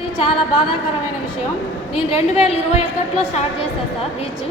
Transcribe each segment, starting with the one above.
ఇది చాలా బాధాకరమైన విషయం. నేను 2021లో స్టార్ట్ చేశాను సార్ రీచ్.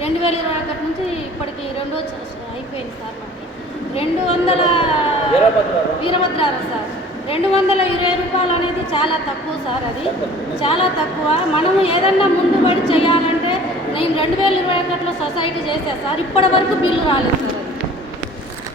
2021 నుంచి ఇప్పటికి అయిపోయింది సార్. మనకి 200 వీరభద్రారం సార్. 220 రూపాయలు అనేది చాలా తక్కువ సార్. అది చాలా తక్కువ. మనం ఏదన్నా ముందుబడి చేయాలంటే నేను 2021లో సొసైటీ చేశాను సార్. ఇప్పటి వరకు బిల్లు రాలేదు సార్. అది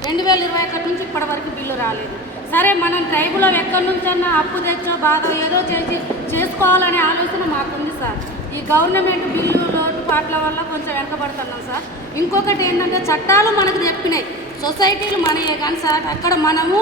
2021 నుంచి ఇప్పటి వరకు బిల్లు రాలేదు. సరే, మనం ట్రైబులో ఎక్కడి నుంచన్నా అప్పు తెచ్చో బాధ ఏదో చేసుకోవాలనే ఆలోచన మాకుంది సార్. ఈ గవర్నమెంట్ బిల్లు లోటుపాట్ల వల్ల కొంచెం వెనకబడుతున్నాం సార్. ఇంకొకటి ఏంటంటే చట్టాలు మనకు చెప్పినాయి, సొసైటీలు మనయే కానీ సార్ అక్కడ మనము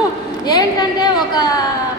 ఏంటంటే ఒక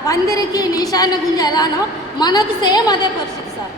పందిరికి ఈశాన్య గుంజ ఎలానో మనకు సేమ్ అదే పరిస్థితి సార్.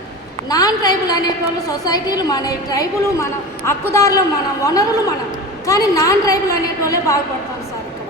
నాన్ ట్రైబుల్ అనేటోళ్ళు సొసైటీలు మన, ట్రైబులు మనం, హక్కుదారులు మనం, వనరులు మనం, కానీ నాన్ ట్రైబుల్ అనేటోళ్ళే బాగుపడతాం సార్. ఇక్కడ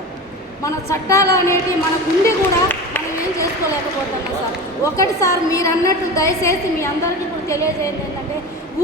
మన చట్టాలు అనేటివి మనకుండి కూడా మనం ఏం చేసుకోలేకపోతున్నాం సార్. ఒకటి సార్, మీరు అన్నట్టు దయచేసి మీ అందరికీ ఇప్పుడు తెలియజేయండి ఏంటంటే,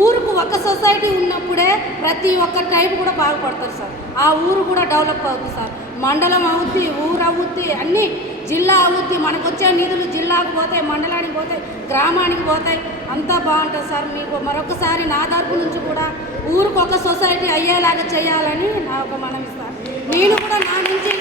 ఊరుకు ఒక సొసైటీ ఉన్నప్పుడే ప్రతి ఒక్క ట్రైబ్ కూడా బాగుపడతారు సార్. ఆ ఊరు కూడా డెవలప్ అవుతుంది సార్. మండలం అవుద్ది, ఊరు అవుద్ది, అన్నీ జిల్లా అవుద్ది. మనకు వచ్చే నిధులు జిల్లాకు పోతాయి, మండలానికి పోతాయి, గ్రామానికి పోతాయి, అంతా బాగుంటుంది సార్. మీకు మరొకసారి నా తరపు నుంచి కూడా ఊరికి ఒక సొసైటీ అయ్యేలాగా చేయాలని నా ఒక మనవి సార్. నేను కూడా నా నుంచి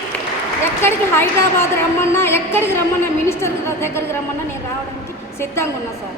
ఎక్కడికి హైదరాబాద్ రమ్మన్నా, ఎక్కడికి రమ్మన్నా, మినిస్టర్ దగ్గరికి రమ్మన్నా నేను రావడానికి సిద్ధంగా ఉన్నా సార్.